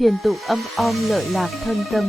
Thiền tụng âm om lợi lạc thân tâm.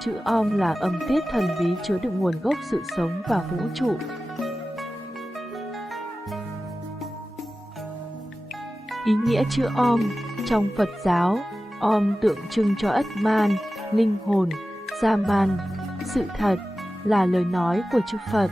Chữ om là âm tiết thần bí chứa đựng nguồn gốc sự sống và vũ trụ. Ý nghĩa chữ om trong Phật giáo, om tượng trưng cho Atman, linh hồn, Brahman, sự thật, là lời nói của chư Phật,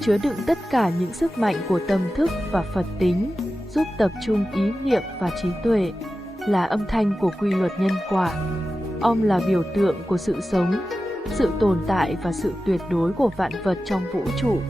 chứa đựng tất cả những sức mạnh của tâm thức và Phật tính, giúp tập trung ý niệm và trí tuệ, là âm thanh của quy luật nhân quả. Om là biểu tượng của sự sống, sự tồn tại và sự tuyệt đối của vạn vật trong vũ trụ,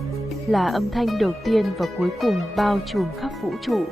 là âm thanh đầu tiên và cuối cùng bao trùm khắp vũ trụ,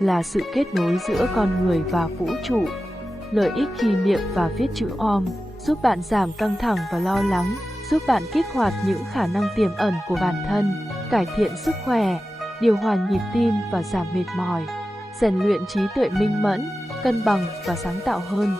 là sự kết nối giữa con người và vũ trụ. Lợi ích khi niệm và viết chữ om giúp bạn giảm căng thẳng và lo lắng, giúp bạn kích hoạt những khả năng tiềm ẩn của bản thân, cải thiện sức khỏe, điều hòa nhịp tim và giảm mệt mỏi, rèn luyện trí tuệ minh mẫn, cân bằng và sáng tạo hơn.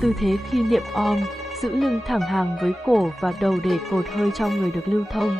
Tư thế khi niệm om, giữ lưng thẳng hàng với cổ và đầu để cột hơi trong người được lưu thông.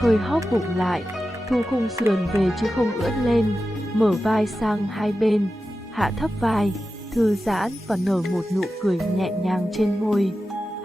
Hơi hóp bụng lại, thu khung sườn về chứ không ưỡn lên, mở vai sang hai bên, hạ thấp vai, thư giãn và nở một nụ cười nhẹ nhàng trên môi.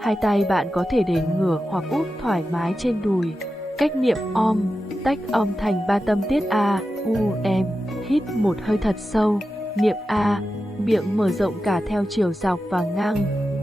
Hai tay bạn có thể để ngửa hoặc úp thoải mái trên đùi. Cách niệm om, tách om thành 3 tâm tiết A, U, M. Hít một hơi thật sâu, niệm A, miệng mở rộng cả theo chiều dọc và ngang,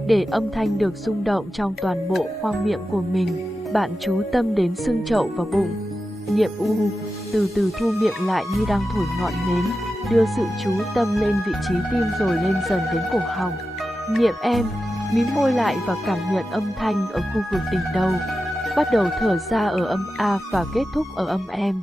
để âm thanh được rung động trong toàn bộ khoang miệng của mình. Bạn chú tâm đến xương chậu và bụng. Niệm U, từ từ thu miệng lại như đang thổi ngọn nến, đưa sự chú tâm lên vị trí tim rồi lên dần đến cổ họng. Niệm M, mím môi lại và cảm nhận âm thanh ở khu vực đỉnh đầu. Bắt đầu thở ra ở âm A và kết thúc ở âm M.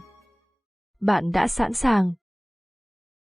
Bạn đã sẵn sàng.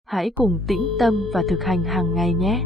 Hãy cùng tĩnh tâm và thực hành hàng ngày nhé.